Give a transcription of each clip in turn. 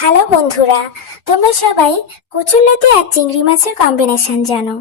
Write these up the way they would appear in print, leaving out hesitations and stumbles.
Hello বন্ধুরা, তোমরা সবাই কচুরলতি আর চিংড়ি মাছের কম্বিনেশন জানো,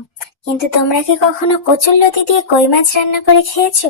কিন্তু তোমরা কি কখনো কচুরলতি দিয়ে কই মাছ রান্না করে খেয়েছো?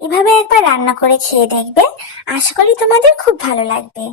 এভাবে একবার রান্না করে খেয়ে দেখবে, আশা করি তোমাদের খুব ভালো লাগবে।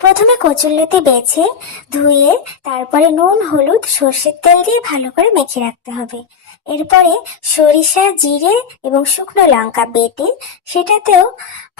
প্রথমে কচুরলতি বেছে ধুয়ে তারপরে নুন, হলুদ, সর্ষের তেল দিয়ে ভালো করে মেখে রাখতে হবে। এরপরে সরিষা, জিরে এবং শুকনো লঙ্কা বেটে সেটাতেও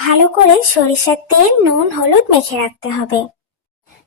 ভালো করে সরিষার তেল, নুন, হলুদ মেখে রাখতে হবে।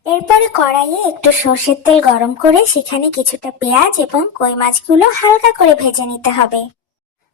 এরপরে কড়াইয়ে একটু সর্ষের তেল গরম করে সেখানে কিছুটা পেঁয়াজ এবং কই মাছগুলো হালকা করে ভেজে নিতে হবে।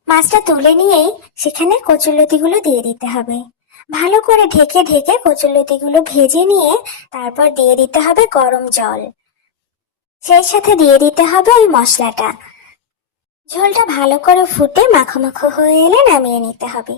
মাছটা তুলে নিয়েই সেখানে কচুরলতিগুলো দিয়ে দিতে হবে। ভালো করে ঢেকে ঢেকে কচুরলতিগুলো ভেজে নিয়ে তারপর দিয়ে দিতে হবে গরম জল। সেই সাথে দিয়ে দিতে হবে ওই মশলাটা। ঝোলটা ভালো করে ফুটে মাখো মাখো হয়ে এলে নামিয়ে নিতে হবে।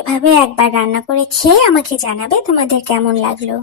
এভাবে একবার রান্না করে খেয়ে আমাকে জানাবে তোমাদের কেমন লাগলো।